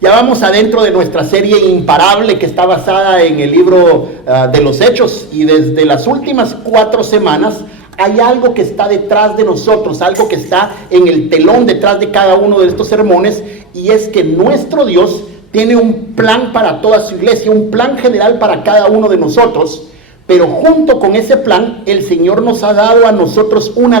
Ya vamos adentro de nuestra serie Imparable, que está basada en el libro de los Hechos, y desde las últimas 4 semanas hay algo que está detrás de nosotros, algo que está en el telón detrás de cada uno de estos sermones, y es que nuestro Dios tiene un plan para toda su iglesia, un plan general para cada uno de nosotros. Pero junto con ese plan, el Señor nos ha dado a nosotros una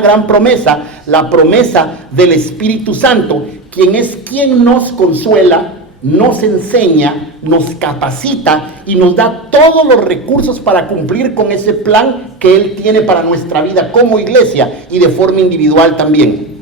gran promesa, la promesa del Espíritu Santo, quien nos consuela, nos enseña, nos capacita y nos da todos los recursos para cumplir con ese plan que Él tiene para nuestra vida como iglesia y de forma individual también.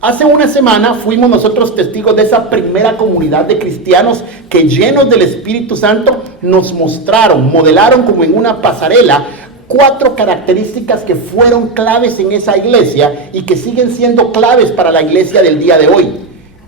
Hace una semana fuimos nosotros testigos de esa primera comunidad de cristianos que, llenos del Espíritu Santo, nos modelaron como en una pasarela 4 características que fueron claves en esa iglesia y que siguen siendo claves para la iglesia del día de hoy.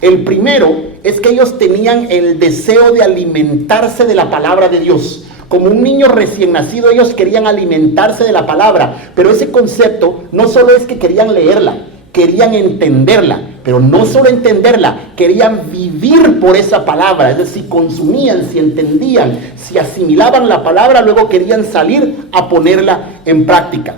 El primero es que ellos tenían el deseo de alimentarse de la palabra de Dios. Como un niño recién nacido, ellos querían alimentarse de la palabra, pero ese concepto no solo es que querían leerla, querían entenderla, pero no solo entenderla, querían vivir por esa palabra, es decir, consumían, si entendían, si asimilaban la palabra, luego querían salir a ponerla en práctica.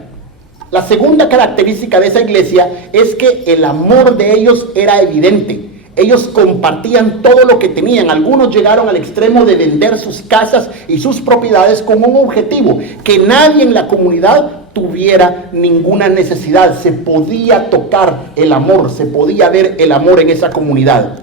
La segunda característica de esa iglesia es que el amor de ellos era evidente. Ellos compartían todo lo que tenían. Algunos llegaron al extremo de vender sus casas y sus propiedades con un objetivo: que nadie en la comunidad tuviera ninguna necesidad. Se podía tocar el amor, se podía ver el amor en esa comunidad.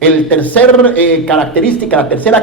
La tercera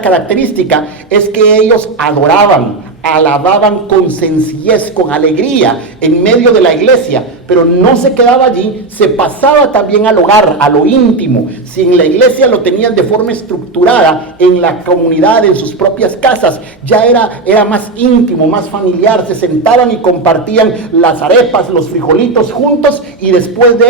característica es que ellos adoraban, alababan con sencillez, con alegría en medio de la iglesia, pero no se quedaba allí, se pasaba también al hogar, a lo íntimo. Si en la iglesia lo tenían de forma estructurada, en la comunidad, en sus propias casas, ya era más íntimo, más familiar. Se sentaban y compartían las arepas, los frijolitos juntos, y después de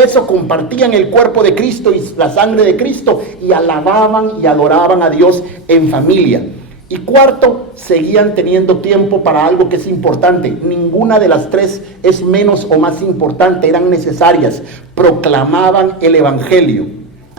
eso compartían el cuerpo de Cristo y la sangre de Cristo, y alababan y adoraban a Dios en familia. Y cuarto, seguían teniendo tiempo para algo que es importante. Ninguna de las 3 es menos o más importante, eran necesarias. Proclamaban el evangelio.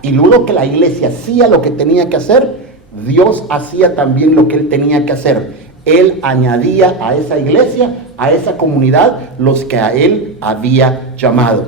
Y luego que la iglesia hacía lo que tenía que hacer, Dios hacía también lo que Él tenía que hacer. Él añadía a esa iglesia, a esa comunidad, los que a Él había llamado.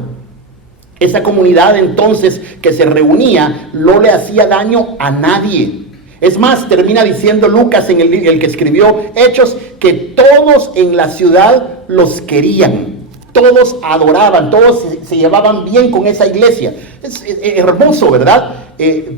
Esa comunidad entonces que se reunía no le hacía daño a nadie. Es más, termina diciendo Lucas, en el que escribió Hechos, que todos en la ciudad los querían, todos adoraban, todos se llevaban bien con esa iglesia. Es hermoso, ¿verdad?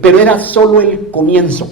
Pero era solo el comienzo.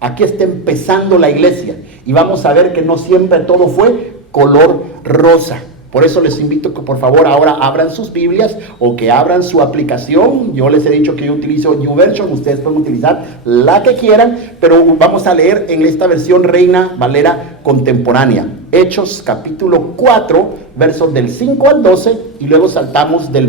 Aquí está empezando la iglesia y vamos a ver que no siempre todo fue color rosa. Por eso les invito que por favor ahora abran sus Biblias o que abran su aplicación. Yo les he dicho que yo utilizo YouVersion, ustedes pueden utilizar la que quieran, pero vamos a leer en esta versión Reina Valera contemporánea. Hechos capítulo 4, versos del 5 al 12, y luego saltamos del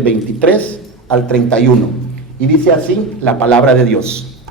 23 al 31. Y dice así la palabra de Dios.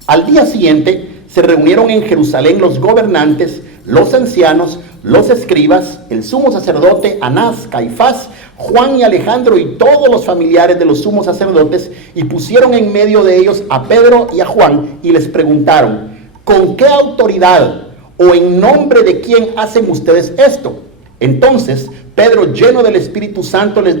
Al día siguiente se reunieron en Jerusalén los gobernantes, los ancianos, los escribas, el sumo sacerdote Anás, Caifás, Juan y Alejandro y todos los familiares de los sumos sacerdotes, y pusieron en medio de ellos a Pedro y a Juan y les preguntaron: ¿con qué autoridad o en nombre de quién hacen ustedes esto? Entonces Pedro, lleno del Espíritu Santo, les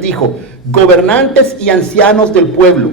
dijo: gobernantes y ancianos del pueblo,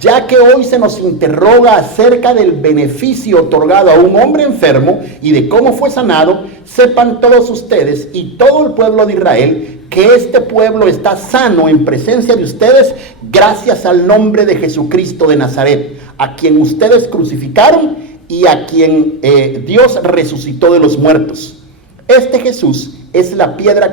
ya que hoy se nos interroga acerca del beneficio otorgado a un hombre enfermo y de cómo fue sanado, sepan todos ustedes y todo el pueblo de Israel que este pueblo está sano en presencia de ustedes gracias al nombre de Jesucristo de Nazaret, a quien ustedes crucificaron y a quien Dios resucitó de los muertos. Este Jesús es la piedra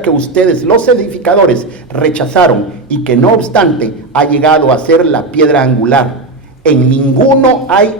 que ustedes, los edificadores, rechazaron y que no obstante ha llegado a ser la piedra angular. En ninguno hay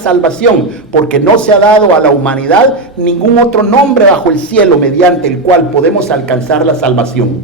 salvación, porque no se ha dado a la humanidad ningún otro nombre bajo el cielo mediante el cual podemos alcanzar la salvación.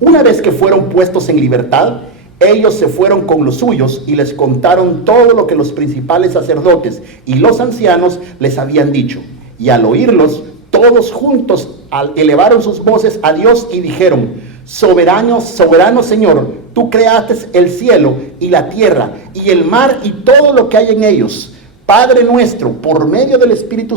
Una vez que fueron puestos en libertad, ellos se fueron con los suyos y les contaron todo lo que los principales sacerdotes y los ancianos les habían dicho. Y al oírlos, todos juntos elevaron sus voces a Dios y dijeron: Soberano, soberano Señor, tú creaste el cielo y la tierra y el mar y todo lo que hay en ellos. Padre nuestro, por medio del Espíritu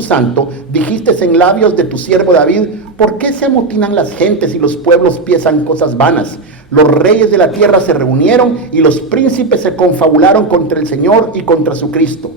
Santo, dijiste en labios de tu siervo David, ¿por qué se amotinan las gentes y los pueblos piensan cosas vanas? Los reyes de la tierra se reunieron y los príncipes se confabularon contra el Señor y contra su Cristo.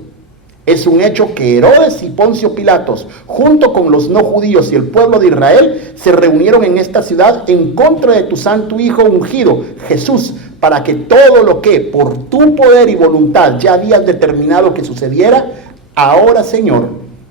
Es un hecho que Herodes y Poncio Pilatos, junto con los no judíos y el pueblo de Israel, se reunieron en esta ciudad en contra de tu santo Hijo ungido, Jesús, para que todo lo que por tu poder y voluntad ya habías determinado que sucediera, ahora, Señor,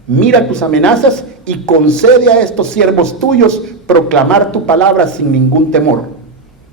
mira tus amenazas y concede a estos siervos tuyos proclamar tu palabra sin ningún temor.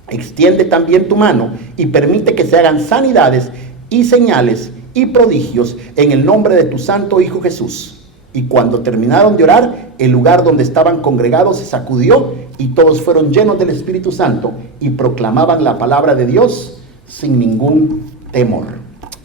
Extiende también tu mano y permite que se hagan sanidades y señales y prodigios en el nombre de tu santo Hijo Jesús. Y cuando terminaron de orar, el lugar donde estaban congregados se sacudió y todos fueron llenos del Espíritu Santo y proclamaban la palabra de Dios sin ningún temor.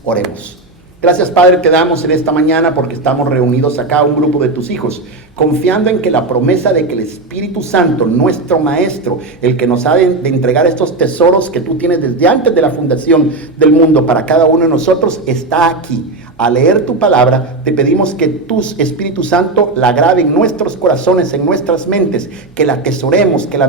Oremos. Gracias, Padre, te damos en esta mañana porque estamos reunidos acá, un grupo de tus hijos, confiando en que la promesa de que el Espíritu Santo, nuestro Maestro, el que nos ha de entregar estos tesoros que tú tienes desde antes de la fundación del mundo para cada uno de nosotros, está aquí. Al leer tu palabra, te pedimos que tu Espíritu Santo la grabe en nuestros corazones, en nuestras mentes, que la atesoremos, que la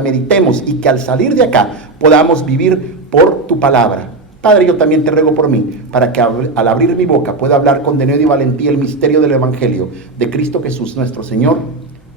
meditemos y que al salir de acá podamos vivir por tu palabra. Padre, yo también te ruego por mí, para que al abrir mi boca pueda hablar con denuedo y valentía el misterio del Evangelio de Cristo Jesús nuestro Señor.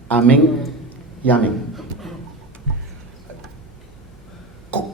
Amén y amén.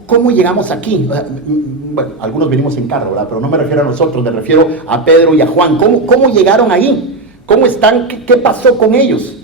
¿Cómo llegamos aquí? Bueno, algunos venimos en carro, ¿verdad? Pero no me refiero a nosotros, me refiero a Pedro y a Juan. ¿Cómo llegaron ahí? ¿Cómo están? ¿Qué pasó con ellos?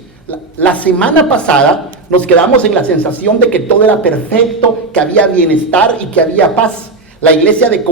La semana pasada nos quedamos en la sensación de que todo era perfecto, que había bienestar y que había paz. La iglesia de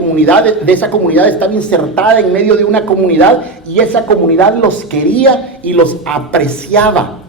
esa comunidad estaba insertada en medio de una comunidad y esa comunidad los quería y los apreciaba.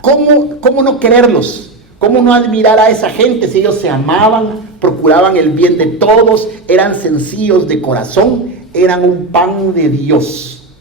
¿Cómo no quererlos? ¿Cómo no admirar a esa gente si ellos se amaban, procuraban el bien de todos, eran sencillos de corazón, eran un pan de Dios?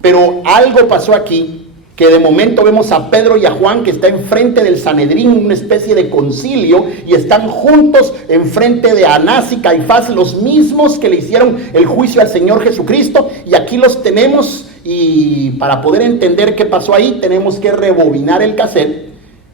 Pero algo pasó aquí, que de momento vemos a Pedro y a Juan que está enfrente del Sanedrín, una especie de concilio, y están juntos enfrente de Anás y Caifás, los mismos que le hicieron el juicio al Señor Jesucristo, y aquí los tenemos, y para poder entender qué pasó ahí, tenemos que rebobinar el cassette.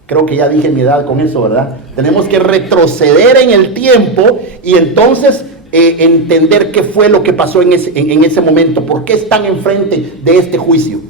Creo que ya dije mi edad con eso, ¿verdad? Tenemos que retroceder en el tiempo, y entonces entender qué fue lo que pasó en ese momento, por qué están enfrente de este juicio.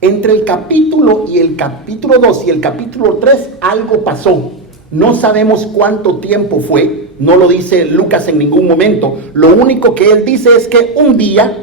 Entre el capítulo 2 y el capítulo 3 algo pasó. No sabemos cuánto tiempo fue, no lo dice Lucas en ningún momento. Lo único que él dice es que un día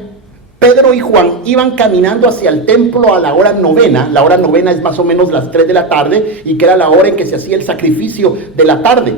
Pedro y Juan iban caminando hacia el templo a la hora novena. La hora novena es más o menos las 3 de la tarde y que era la hora en que se hacía el sacrificio de la tarde.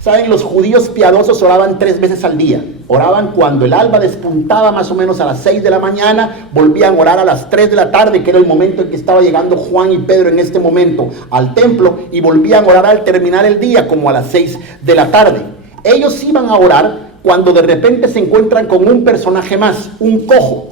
Saben, los judíos piadosos oraban 3 veces al día. Oraban cuando el alba despuntaba más o menos a las 6 de la mañana, volvían a orar a las 3 de la tarde, que era el momento en que estaba llegando Juan y Pedro en este momento al templo, y volvían a orar al terminar el día como a las 6 de la tarde. Ellos iban a orar cuando de repente se encuentran con un personaje más, un cojo.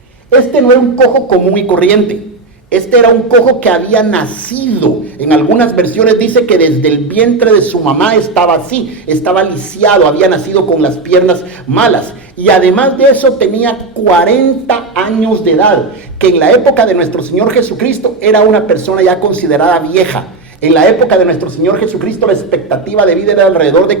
Este no era un cojo común y corriente. Este era un cojo que había nacido. En algunas versiones dice que desde el vientre de su mamá estaba así, estaba lisiado, había nacido con las piernas malas. Y además de eso tenía 40 años de edad, que en la época de nuestro Señor Jesucristo era una persona ya considerada vieja. En la época de nuestro Señor Jesucristo la expectativa de vida era alrededor de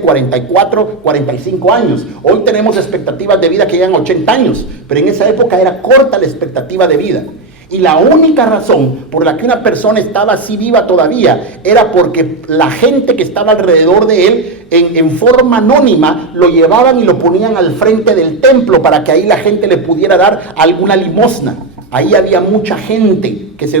44, 45 años. Hoy tenemos expectativas de vida que llegan a 80 años, pero en esa época era corta la expectativa de vida. Y la única razón por la que una persona estaba así viva todavía era porque la gente que estaba alrededor de él en forma anónima lo llevaban y lo ponían al frente del templo para que ahí la gente le pudiera dar alguna limosna. Ahí había mucha gente que se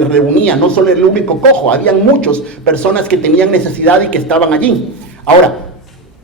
reunía, no solo el único cojo, habían muchas personas que tenían necesidad y que estaban allí. Ahora,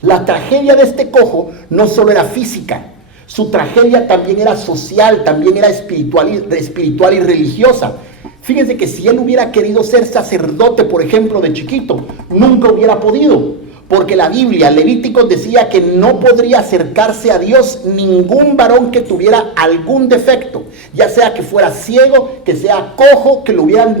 la tragedia de este cojo no solo era física, su tragedia también era social, también era espiritual y religiosa. Fíjense que si él hubiera querido ser sacerdote, por ejemplo, de chiquito, nunca hubiera podido, porque la Biblia, Levíticos, decía que no podría acercarse a Dios ningún varón que tuviera algún defecto, ya sea que fuera ciego, que sea cojo, que lo hubieran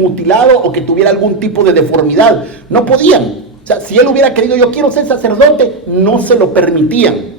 mutilado o que tuviera algún tipo de deformidad. No podían. sea, si él hubiera querido, yo quiero ser sacerdote, no se lo permitían.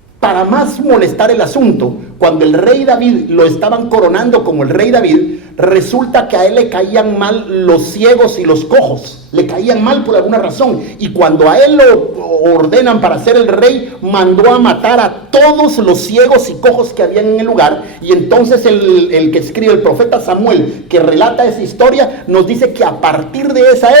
Para más molestar el asunto, cuando el rey David lo estaban coronando como el rey David, resulta que a él le caían mal los ciegos y los cojos, le caían mal por alguna razón, y cuando a él lo ordenan para ser el rey, mandó a matar a todos los ciegos y cojos que habían en el lugar. Y entonces el que escribe, el profeta Samuel, que relata esa historia, nos dice que a partir de esa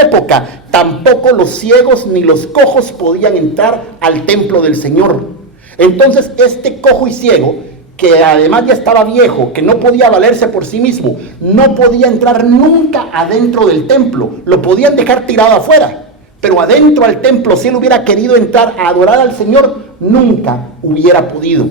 época tampoco los ciegos ni los cojos podían entrar al templo del Señor. Entonces este cojo y ciego, que además ya estaba viejo, que no podía valerse por sí mismo, no podía entrar nunca adentro del templo. Lo podían dejar tirado afuera, pero adentro al templo, si él hubiera querido entrar a adorar al Señor, nunca hubiera podido.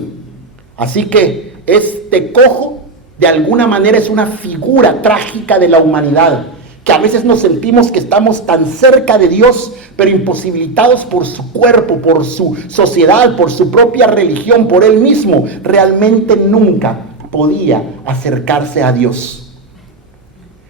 Así que este cojo de alguna manera es una figura trágica de la humanidad, que a veces nos sentimos que estamos tan cerca de Dios, pero imposibilitados por su cuerpo, por su sociedad, por su propia religión, por él mismo. Realmente nunca podía acercarse a Dios.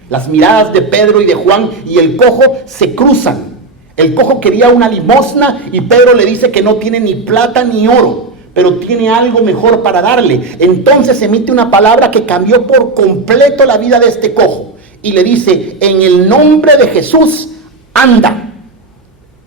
Las miradas de Pedro y de Juan y el cojo se cruzan. El cojo quería una limosna y Pedro le dice que no tiene ni plata ni oro, pero tiene algo mejor para darle. Entonces emite una palabra que cambió por completo la vida de este cojo. Y le dice, en el nombre de Jesús, anda.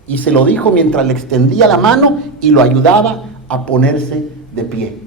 Y se lo dijo mientras le extendía la mano y lo ayudaba a ponerse de pie.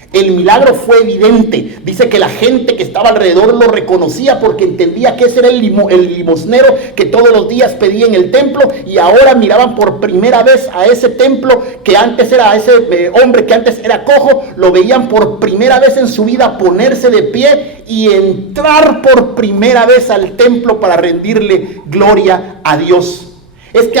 El milagro fue evidente. Dice que la gente que estaba alrededor lo reconocía porque entendía que ese era el limosnero que todos los días pedía en el templo, y ahora miraban por primera vez a ese templo que antes era, a ese hombre que antes era cojo, lo veían por primera vez en su vida ponerse de pie y entrar por primera vez al templo para rendirle gloria a Dios. Este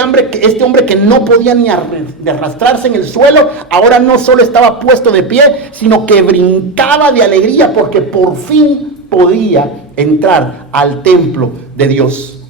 hombre que no podía ni arrastrarse en el suelo, ahora no solo estaba puesto de pie, sino que brincaba de alegría porque por fin podía entrar al templo de Dios.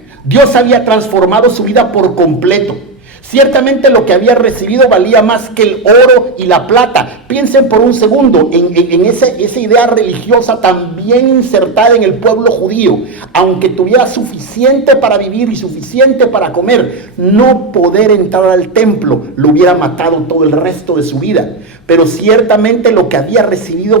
Dios había transformado su vida por completo. Ciertamente lo que había recibido valía más que el oro y la plata. Piensen por un segundo en esa idea religiosa también insertada en el pueblo judío. Aunque tuviera suficiente para vivir y suficiente para comer, no poder entrar al templo lo hubiera matado todo el resto de su vida. Pero ciertamente lo que había recibido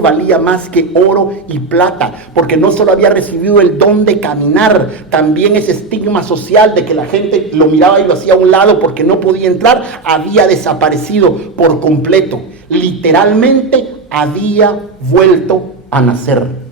valía más que oro y plata, porque no solo había recibido el don de caminar, también ese estigma social de que la gente lo miraba y lo hacía a un lado porque no podía entrar, había desaparecido por completo. Literalmente había vuelto a nacer.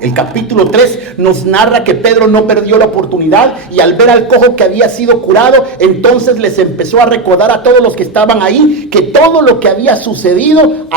El capítulo 3 nos narra que Pedro no perdió la oportunidad, y al ver al cojo que había sido curado, entonces les empezó a recordar a todos los que estaban ahí que todo lo que había sucedido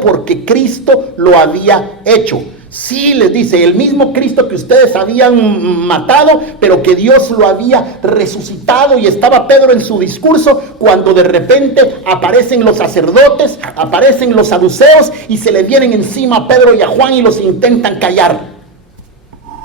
porque Cristo lo había hecho. Sí, les dice, el mismo Cristo que ustedes habían matado, pero que Dios lo había resucitado. Y estaba Pedro en su discurso cuando de repente aparecen los sacerdotes, aparecen los saduceos y se le vienen encima a Pedro y a Juan y los intentan callar.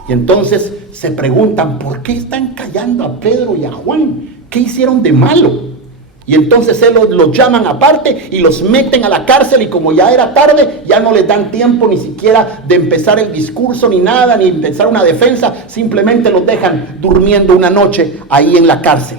Y entonces se preguntan, ¿por qué están callando a Pedro y a Juan? ¿Qué hicieron de malo? Y entonces los llaman aparte y los meten a la cárcel, y como ya era tarde, ya no les dan tiempo ni siquiera de empezar el discurso ni nada, ni empezar una defensa, simplemente los dejan durmiendo una noche ahí en la cárcel.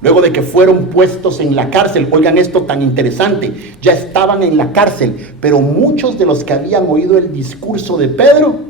Luego de que fueron puestos en la cárcel, oigan esto tan interesante, ya estaban en la cárcel, pero muchos de los que habían oído el discurso de Pedro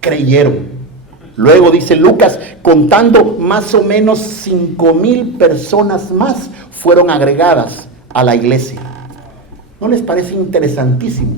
creyeron. Luego dice Lucas, contando más o menos 5,000 personas más fueron agregadas a la iglesia. ¿No les parece interesantísimo?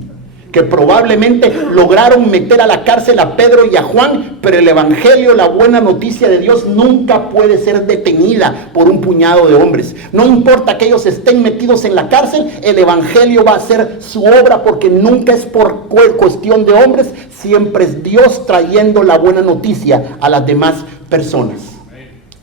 Que probablemente lograron meter a la cárcel a Pedro y a Juan, pero el evangelio, la buena noticia de Dios, nunca puede ser detenida por un puñado de hombres. No importa que ellos estén metidos en la cárcel, el evangelio va a hacer su obra, porque nunca es por cuestión de hombres, siempre es Dios trayendo la buena noticia a las demás personas.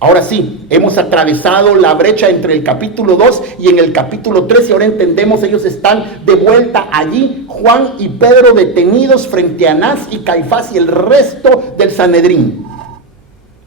Ahora sí, hemos atravesado la brecha entre el capítulo 2 y en el capítulo 3, y ahora entendemos, ellos están de vuelta allí, Juan y Pedro detenidos frente a Anás y Caifás y el resto del Sanedrín.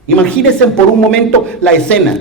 Imagínense por un momento la escena: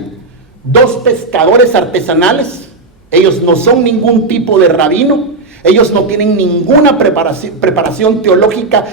2 pescadores artesanales, ellos no son ningún tipo de rabino, Ellos no tienen ninguna preparación teológica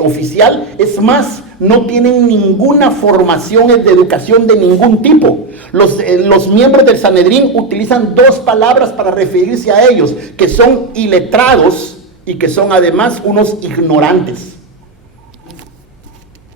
oficial. Es más, no tienen ninguna formación de educación de ningún tipo. Los miembros del Sanedrín utilizan dos palabras para referirse a ellos, que son iletrados y que son además unos ignorantes.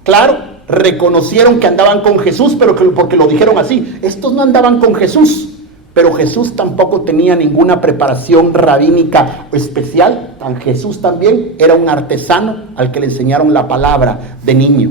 Claro, reconocieron que andaban con Jesús, pero porque lo dijeron así. Estos no andaban con Jesús. Pero Jesús tampoco tenía ninguna preparación rabínica especial. Jesús también era un artesano al que le enseñaron la palabra de niño.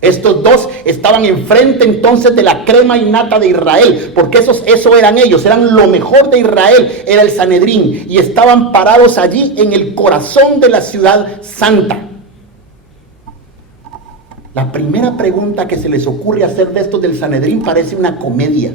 Estos dos estaban enfrente entonces de la crema innata de Israel, porque eso eran ellos, eran lo mejor de Israel, era el Sanedrín, y estaban parados allí en el corazón de la ciudad santa. La primera pregunta que se les ocurre hacer de estos del Sanedrín parece una comedia.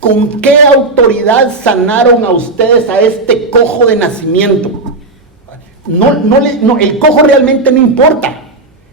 ¿Con qué autoridad sanaron a ustedes a este cojo de nacimiento? El cojo realmente no importa.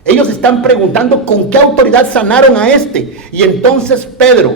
Ellos están preguntando con qué autoridad sanaron a este. Y entonces Pedro,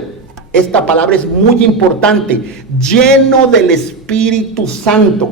esta palabra es muy importante, lleno del Espíritu Santo.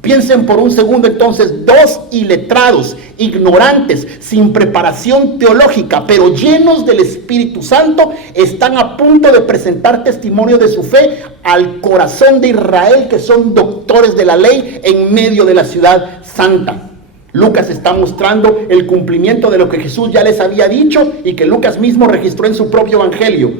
Piensen por un segundo entonces, dos iletrados, ignorantes, sin preparación teológica, pero llenos del Espíritu Santo, están a punto de presentar testimonio de su fe al corazón de Israel, que son doctores de la ley en medio de la ciudad santa. Lucas está mostrando el cumplimiento de lo que Jesús ya les había dicho y que Lucas mismo registró en su propio evangelio.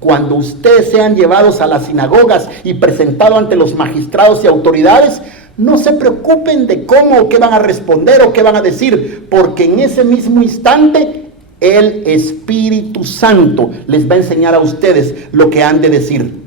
Cuando ustedes sean llevados a las sinagogas y presentados ante los magistrados y autoridades, no se preocupen de cómo o qué van a responder o qué van a decir, porque en ese mismo instante el Espíritu Santo les va a enseñar a ustedes lo que han de decir.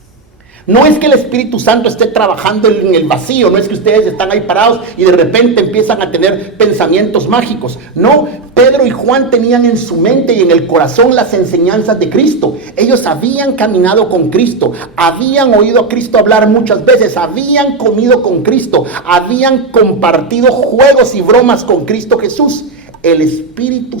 No es que el Espíritu Santo esté trabajando en el vacío, no es que ustedes están ahí parados y de repente empiezan a tener pensamientos mágicos. No, Pedro y Juan tenían en su mente y en el corazón las enseñanzas de Cristo. Ellos habían caminado con Cristo, habían oído a Cristo hablar muchas veces, habían comido con Cristo, habían compartido juegos y bromas con Cristo Jesús. El Espíritu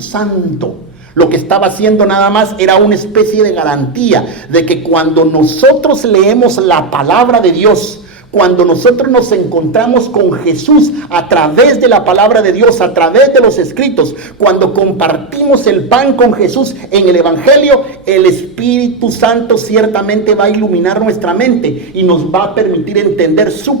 Santo lo que estaba haciendo nada más era una especie de garantía de que cuando nosotros leemos la palabra de Dios, cuando nosotros nos encontramos con Jesús a través de la palabra de Dios, a través de los escritos, cuando compartimos el pan con Jesús en el Evangelio, el Espíritu Santo ciertamente va a iluminar nuestra mente y nos va a permitir entender su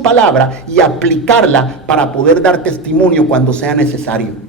palabra y aplicarla para poder dar testimonio cuando sea necesario.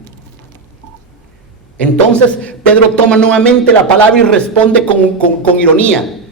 Entonces Pedro toma nuevamente la palabra y responde con ironía.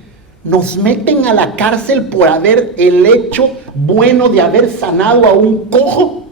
Nos meten a la cárcel por haber el hecho bueno de haber sanado a un cojo.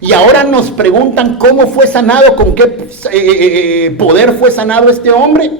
Y ahora nos preguntan cómo fue sanado, con qué poder fue sanado este hombre.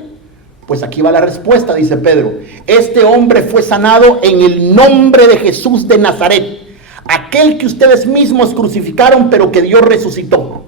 Pues aquí va la respuesta, dice Pedro. Este hombre fue sanado en el nombre de Jesús de Nazaret, aquel que ustedes mismos crucificaron, pero que Dios resucitó.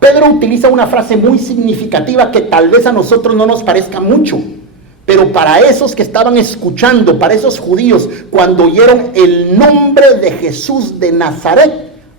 Pedro utiliza una frase muy significativa que tal vez a nosotros no nos parezca mucho, pero para esos que estaban escuchando, para esos judíos, cuando oyeron el nombre de Jesús de Nazaret,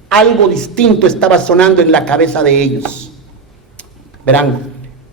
algo distinto estaba sonando en la cabeza de ellos. Verán,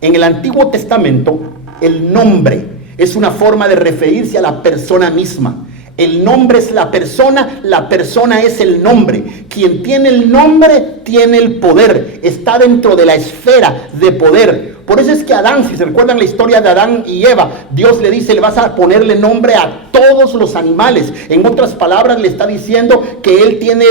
en el Antiguo Testamento, el nombre es una forma de referirse a la persona misma. El nombre es la persona es el nombre. Quien tiene el nombre tiene el poder, está dentro de la esfera de poder. Por eso es que Adán, si se recuerdan la historia de Adán y Eva, Dios le dice, le vas a ponerle nombre a todos los animales. En otras palabras, le está diciendo que él tiene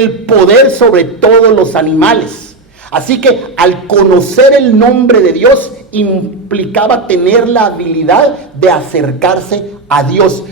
el poder sobre todos los animales. Así que al conocer el nombre de Dios, implicaba tener la habilidad de acercarse a Dios.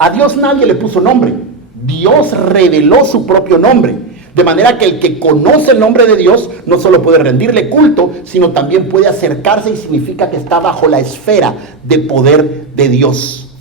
A Dios nadie le puso nombre, Dios reveló su propio nombre, de manera que el que conoce el nombre de Dios no solo puede rendirle culto, sino también puede acercarse y significa que está bajo la esfera de poder de Dios.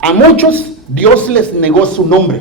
A muchos Dios les negó su nombre,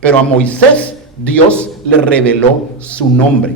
pero a Moisés Dios le reveló su nombre.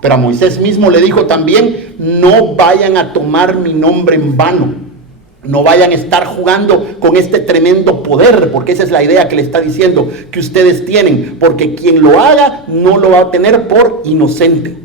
Pero a Moisés mismo le dijo también, no vayan a tomar mi nombre en vano. No vayan a estar jugando con este tremendo poder, porque esa es la idea que le está diciendo que ustedes tienen, porque quien lo haga no lo va a tener por inocente.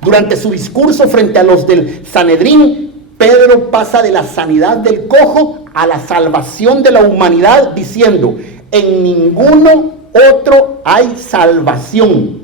Durante su discurso frente a los del Sanedrín, Pedro pasa de la sanidad del cojo a la salvación de la humanidad, diciendo, en ninguno otro hay salvación,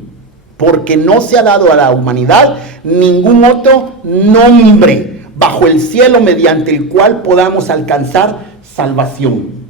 porque no se ha dado a la humanidad ningún otro nombre bajo el cielo mediante el cual podamos alcanzar salvación.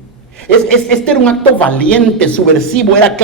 Este era un acto valiente, subversivo, era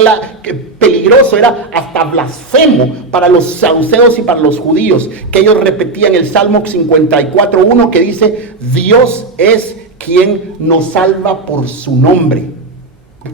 peligroso, era hasta blasfemo para los saduceos y para los judíos, que ellos repetían el Salmo 54:1 que dice: Dios es quien nos salva por su nombre.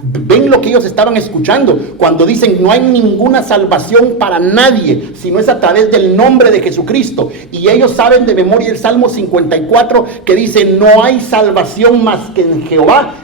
Ven lo que ellos estaban escuchando cuando dicen: no hay ninguna salvación para nadie, sino es a través del nombre de Jesucristo. Y ellos saben de memoria el Salmo 54 que dice: no hay salvación más que en Jehová,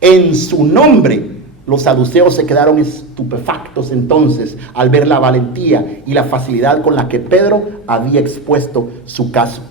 en su nombre. Los saduceos se quedaron estupefactos entonces al ver la valentía y la facilidad con la que Pedro había expuesto su caso.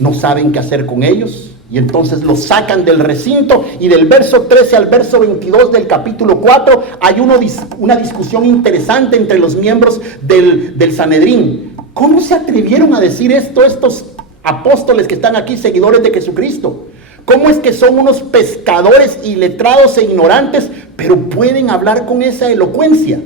No saben qué hacer con ellos. Y entonces los sacan del recinto, y del verso 13 al verso 22 del capítulo 4 hay una discusión interesante entre los miembros del Sanedrín. ¿Cómo se atrevieron a decir esto estos apóstoles que están aquí, seguidores de Jesucristo? ¿Cómo es que son unos pescadores iletrados e ignorantes, pero pueden hablar con esa elocuencia?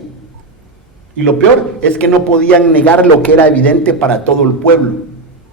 Y lo peor es que no podían negar lo que era evidente para todo el pueblo,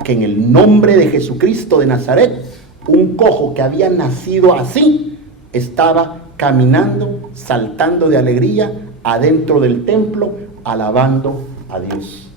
que en el nombre de Jesucristo de Nazaret, un cojo que había nacido así estaba caminando, saltando de alegría adentro del templo, alabando a Dios.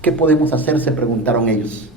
¿Qué podemos hacer?, se preguntaron ellos.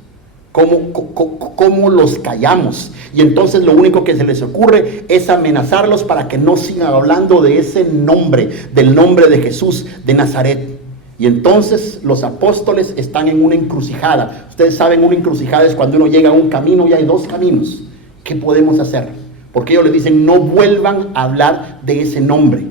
¿Cómo los callamos? Y entonces lo único que se les ocurre es amenazarlos para que no sigan hablando de ese nombre, del nombre de Jesús de Nazaret. Y entonces los apóstoles están en una encrucijada. Ustedes saben, una encrucijada es cuando uno llega a un camino y hay dos caminos. ¿Qué podemos hacer? Porque ellos les dicen: no vuelvan a hablar de ese nombre.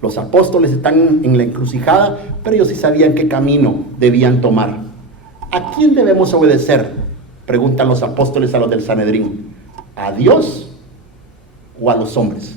Los apóstoles están en la encrucijada, pero ellos sí sabían qué camino debían tomar. ¿A quién debemos obedecer?, preguntan los apóstoles a los del Sanedrín. ¿A Dios o a los hombres?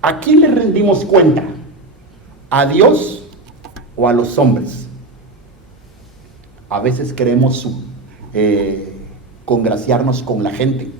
¿A quién le rendimos cuenta? ¿A Dios o a los hombres? A veces queremos congraciarnos con la gente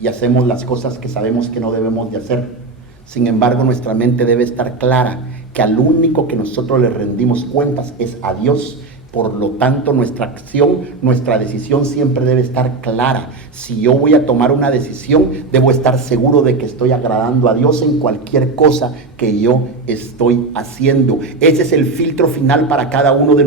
y hacemos las cosas que sabemos que no debemos de hacer. Sin embargo, nuestra mente debe estar clara que al único que nosotros le rendimos cuentas es a Dios. Por lo tanto, nuestra acción, nuestra decisión siempre debe estar clara. Si yo voy a tomar una decisión, debo estar seguro de que estoy agradando a Dios en cualquier cosa que yo estoy haciendo. Ese es el filtro final para cada uno de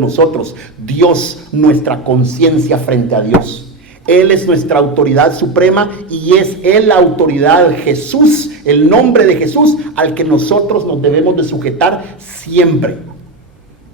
nosotros. Dios, nuestra conciencia frente a Dios. Él es nuestra autoridad suprema y es Él la autoridad, Jesús, el nombre de Jesús, al que nosotros nos debemos de sujetar siempre.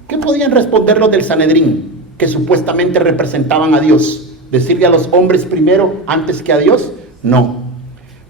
¿Qué podían responder los del Sanedrín, que supuestamente representaban a Dios? ¿Decirle a los hombres primero antes que a Dios? No.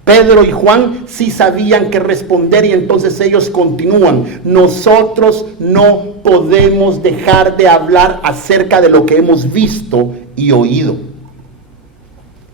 Pedro y Juan sí sabían qué responder, y entonces ellos continúan: nosotros no podemos dejar de hablar acerca de lo que hemos visto y oído.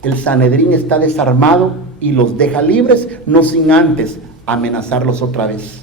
El Sanedrín está desarmado y los deja libres, no sin antes amenazarlos otra vez.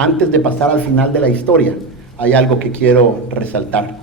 Antes de pasar al final de la historia, hay algo que quiero resaltar.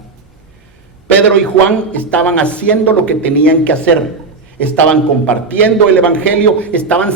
Pedro y Juan estaban haciendo lo que tenían que hacer. Estaban compartiendo el evangelio, estaban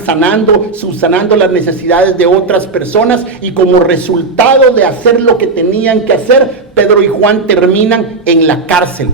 subsanando las necesidades de otras personas, y como resultado de hacer lo que tenían que hacer, Pedro y Juan terminan en la cárcel,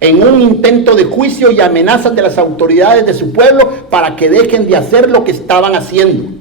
en un intento de juicio y amenazas de las autoridades de su pueblo para que dejen de hacer lo que estaban haciendo.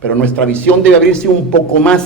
Pero nuestra visión debe abrirse un poco más.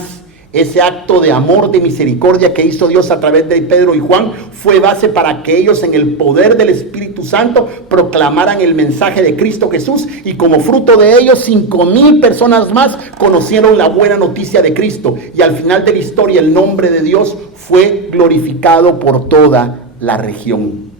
Ese acto de amor, de misericordia que hizo Dios a través de Pedro y Juan fue base para que ellos, en el poder del Espíritu Santo, proclamaran el mensaje de Cristo Jesús, y como fruto de ellos 5,000 personas más conocieron la buena noticia de Cristo, y al final de la historia el nombre de Dios fue glorificado por toda la región.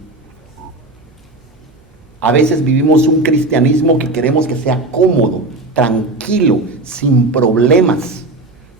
A veces vivimos un cristianismo que queremos que sea cómodo, tranquilo, sin problemas.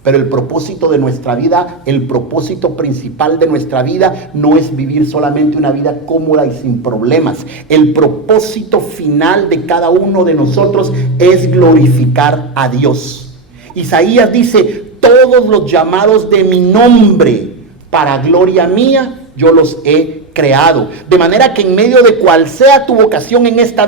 Pero el propósito de nuestra vida, el propósito principal de nuestra vida, no es vivir solamente una vida cómoda y sin problemas. El propósito final de cada uno de nosotros es glorificar a Dios. Isaías dice: todos los llamados de mi nombre, para gloria mía, yo los he creado. De manera que en medio de cual sea tu vocación en esta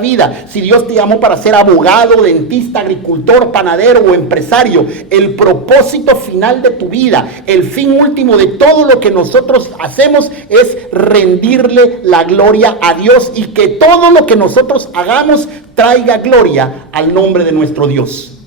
vida, si Dios te llamó para ser abogado, dentista, agricultor, panadero o empresario, el propósito final de tu vida, el fin último de todo lo que nosotros hacemos es rendirle la gloria a Dios y que todo lo que nosotros hagamos traiga gloria al nombre de nuestro Dios.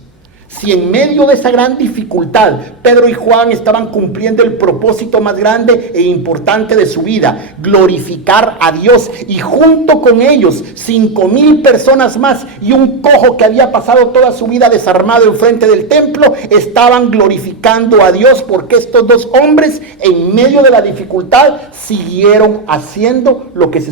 Si en medio de esa gran dificultad Pedro y Juan estaban cumpliendo el propósito más grande e importante de su vida, glorificar a Dios, y junto con ellos 5,000 personas más y un cojo que había pasado toda su vida desarmado enfrente del templo, estaban glorificando a Dios porque estos dos hombres en medio de la dificultad siguieron haciendo lo que se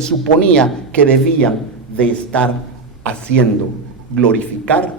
suponía que debían de estar haciendo: glorificar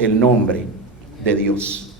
el nombre de Dios.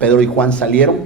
Pedro y Juan salieron,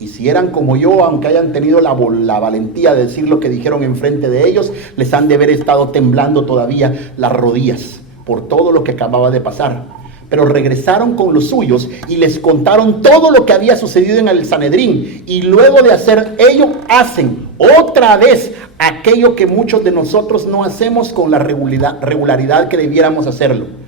y si eran como yo, aunque hayan tenido la valentía de decir lo que dijeron enfrente de ellos, les han de haber estado temblando todavía las rodillas por todo lo que acababa de pasar. Pero regresaron con los suyos y les contaron todo lo que había sucedido en el Sanedrín, y luego de hacer ello, hacen otra vez aquello que muchos de nosotros no hacemos con la regularidad que debiéramos hacerlo.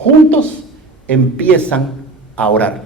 Juntos empiezan a orar.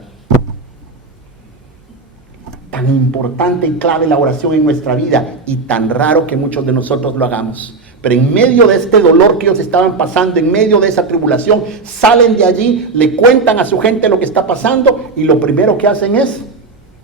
Tan importante y clave la oración en nuestra vida, y tan raro que muchos de nosotros lo hagamos. Pero en medio de este dolor que ellos estaban pasando, en medio de esa tribulación, salen de allí, le cuentan a su gente lo que está pasando, y lo primero que hacen es: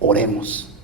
oremos.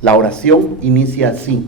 La oración inicia así: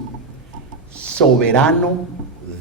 soberano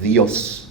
Dios.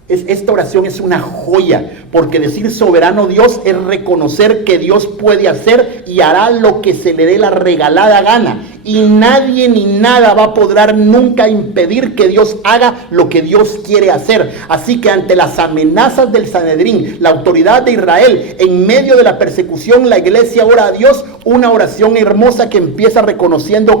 Esta oración es una joya, porque decir soberano Dios es reconocer que Dios puede hacer y hará lo que se le dé la regalada gana, y nadie ni nada va a poder nunca impedir que Dios haga lo que Dios quiere hacer. Así que ante las amenazas del Sanedrín, la autoridad de Israel, en medio de la persecución, la iglesia ora a Dios una oración hermosa que empieza reconociendo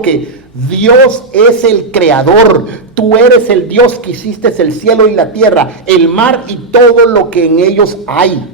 que Dios es el creador. Tú eres el Dios que hiciste el cielo y la tierra, el mar y todo lo que en ellos hay.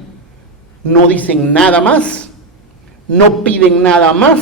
No dicen nada más, no piden nada más,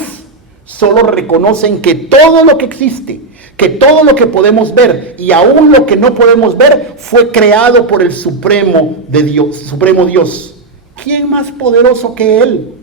solo reconocen que todo lo que existe, que todo lo que podemos ver y aún lo que no podemos ver fue creado por el Supremo Dios. ¿Quién más poderoso que Él?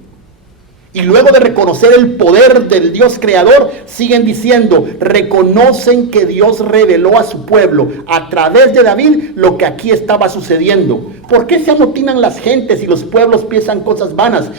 Y luego de reconocer el poder del Dios creador, siguen diciendo, reconocen que Dios reveló a su pueblo a través de David lo que aquí estaba sucediendo. ¿Por qué se amotinan las gentes y los pueblos piensan cosas vanas?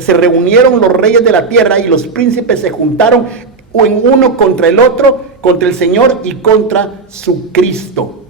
Se reunieron los reyes de la tierra y los príncipes se juntaron en uno contra el otro, contra el Señor y contra su Cristo.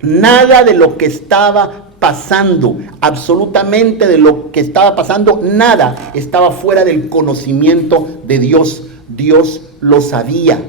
Nada de lo que estaba pasando, absolutamente de lo que estaba pasando, nada estaba fuera del conocimiento de Dios. Dios lo sabía.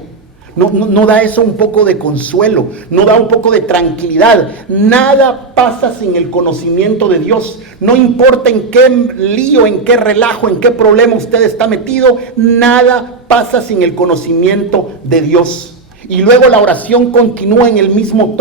¿No da eso un poco de consuelo? ¿No da un poco de tranquilidad? Nada pasa sin el conocimiento de Dios. No importa en qué lío, en qué relajo, en qué problema usted está metido, nada pasa sin el conocimiento de Dios. Y luego la oración continúa en el mismo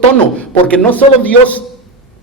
tono, porque no solo Dios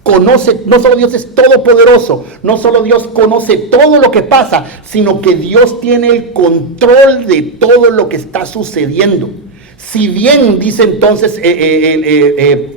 conoce, no solo Dios es todopoderoso, no solo Dios conoce todo lo que pasa, sino que Dios tiene el control de todo lo que está sucediendo. Si bien, dice entonces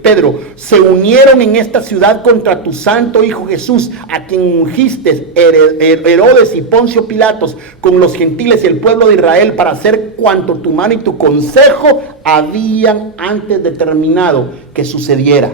Pedro, se unieron en esta ciudad contra tu santo Hijo Jesús, a quien ungiste, Herodes y Poncio Pilatos, con los gentiles y el pueblo de Israel, para hacer cuanto tu mano y tu consejo habían antes determinado que sucediera.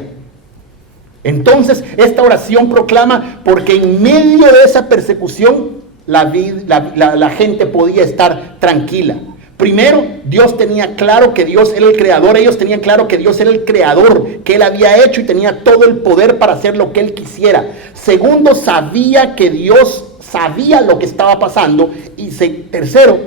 Entonces esta oración proclama, porque en medio de esa persecución la gente podía estar tranquila. Primero, Dios tenía claro que Dios era el creador. Ellos tenían claro que Dios era el creador, que Él había hecho y tenía todo el poder para hacer lo que Él quisiera. Segundo, sabía que Dios sabía lo que estaba pasando. Y tercero,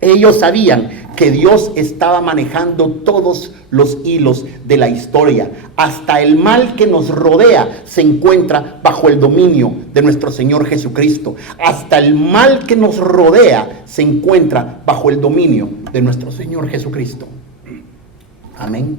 ellos sabían que Dios estaba manejando todos los hilos de la historia. Hasta el mal que nos rodea se encuentra bajo el dominio de nuestro Señor Jesucristo. Hasta el mal que nos rodea se encuentra bajo el dominio de nuestro Señor Jesucristo. Amén.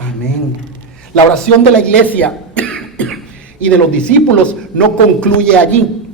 Amén. La oración de la iglesia y de los discípulos no concluye allí.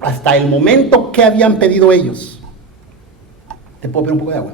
Hasta el momento que habían pedido ellos. ¿Te puedo pedir un poco de agua?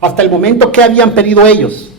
Hasta el momento, ¿qué habían pedido ellos?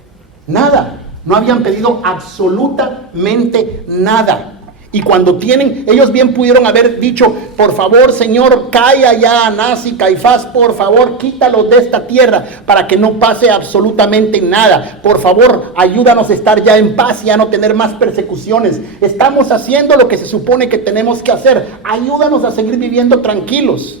Nada. No habían pedido absolutamente nada. Y cuando ellos bien pudieron haber dicho, por favor, Señor, calla ya Anás y Caifás, por favor, quítalos de esta tierra para que no pase absolutamente nada. Por favor, ayúdanos a estar ya en paz y a no tener más persecuciones. Estamos haciendo lo que se supone que tenemos que hacer. Ayúdanos a seguir viviendo tranquilos.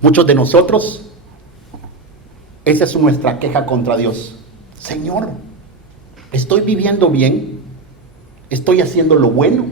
Muchos de nosotros, esa es nuestra queja contra Dios. Señor, estoy viviendo bien, estoy haciendo lo bueno,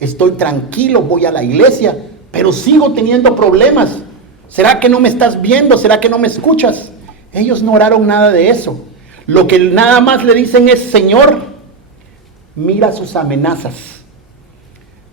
estoy tranquilo, voy a la iglesia, pero sigo teniendo problemas. ¿Será que no me estás viendo? ¿Será que no me escuchas? Ellos no oraron nada de eso. Lo que nada más le dicen es, Señor, mira sus amenazas.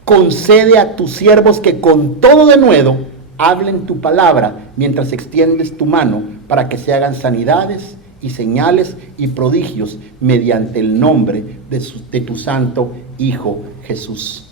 Concede a tus siervos que con todo denuedo hablen tu palabra mientras extiendes tu mano para que se hagan sanidades y señales y prodigios mediante el nombre de tu santo Hijo Jesús.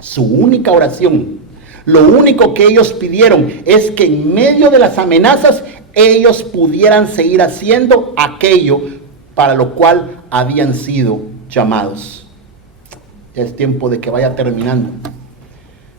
Su única oración, lo único que ellos pidieron es que en medio de las amenazas ellos pudieran seguir haciendo aquello para lo cual habían sido llamados. Ya es tiempo de que vaya terminando.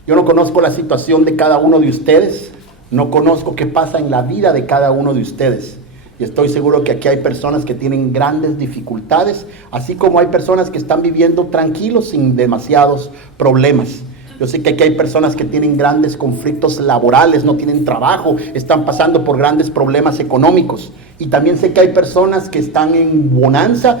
Yo no conozco la situación de cada uno de ustedes, no conozco qué pasa en la vida de cada uno de ustedes. Y estoy seguro que aquí hay personas que tienen grandes dificultades, así como hay personas que están viviendo tranquilos sin demasiados problemas. Yo sé que aquí hay personas que tienen grandes conflictos laborales, no tienen trabajo, están pasando por grandes problemas económicos. Y también sé que hay personas que están en bonanza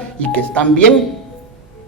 y que están bien,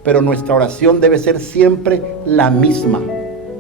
pero nuestra oración debe ser siempre la misma.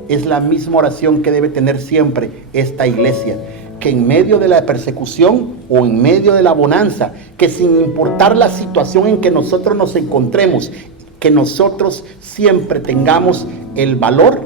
Es la misma oración que debe tener siempre esta iglesia. Que en medio de la persecución o en medio de la bonanza, que sin importar la situación en que nosotros nos encontremos, que nosotros siempre tengamos el valor,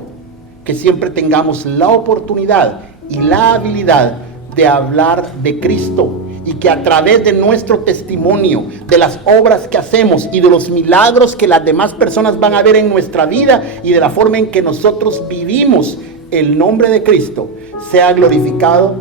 que siempre tengamos la oportunidad y la habilidad de hablar de Cristo, y que a través de nuestro testimonio, de las obras que hacemos y de los milagros que las demás personas van a ver en nuestra vida y de la forma en que nosotros vivimos, el nombre de Cristo sea glorificado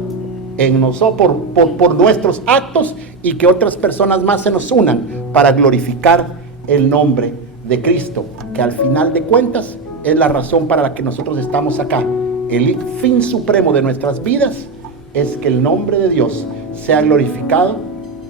en nosotros por nuestros actos, y que otras personas más se nos unan para glorificar el nombre de Cristo, que al final de cuentas es la razón para la que nosotros estamos acá. El fin supremo de nuestras vidas es que el nombre de Dios sea glorificado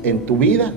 en tu vida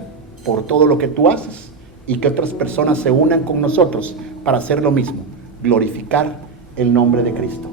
por todo lo que tú haces, y que otras personas se unan con nosotros para hacer lo mismo, glorificar el nombre de Cristo.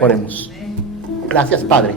Oremos. Gracias, Padre,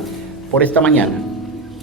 por esta mañana.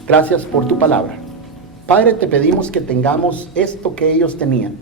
Gracias por tu palabra. Padre, te pedimos que tengamos esto que ellos tenían,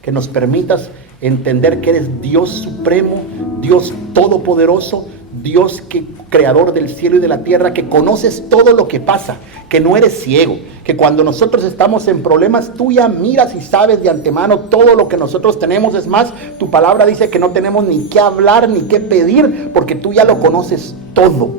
que nos permitas entender que eres Dios supremo, Dios todopoderoso, Dios creador del cielo y de la tierra, que conoces todo lo que pasa, que no eres ciego, que cuando nosotros estamos en problemas, tú ya miras y sabes de antemano todo lo que nosotros tenemos. Es más, tu palabra dice que no tenemos ni qué hablar ni qué pedir, porque tú ya lo conoces todo.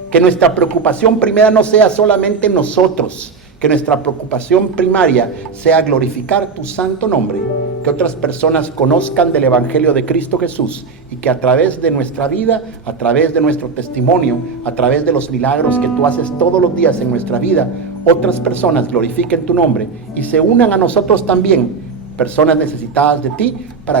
Que nuestra preocupación primera no sea solamente nosotros, que nuestra preocupación primaria sea glorificar tu santo nombre, que otras personas conozcan del Evangelio de Cristo Jesús, y que a través de nuestra vida, a través de nuestro testimonio, a través de los milagros que tú haces todos los días en nuestra vida, otras personas glorifiquen tu nombre y se unan a nosotros también, personas necesitadas de ti, para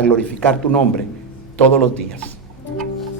glorificar tu nombre todos los días.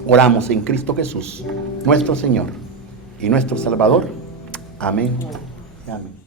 Oramos en Cristo Jesús, nuestro Señor y nuestro Salvador. Amén. Amén.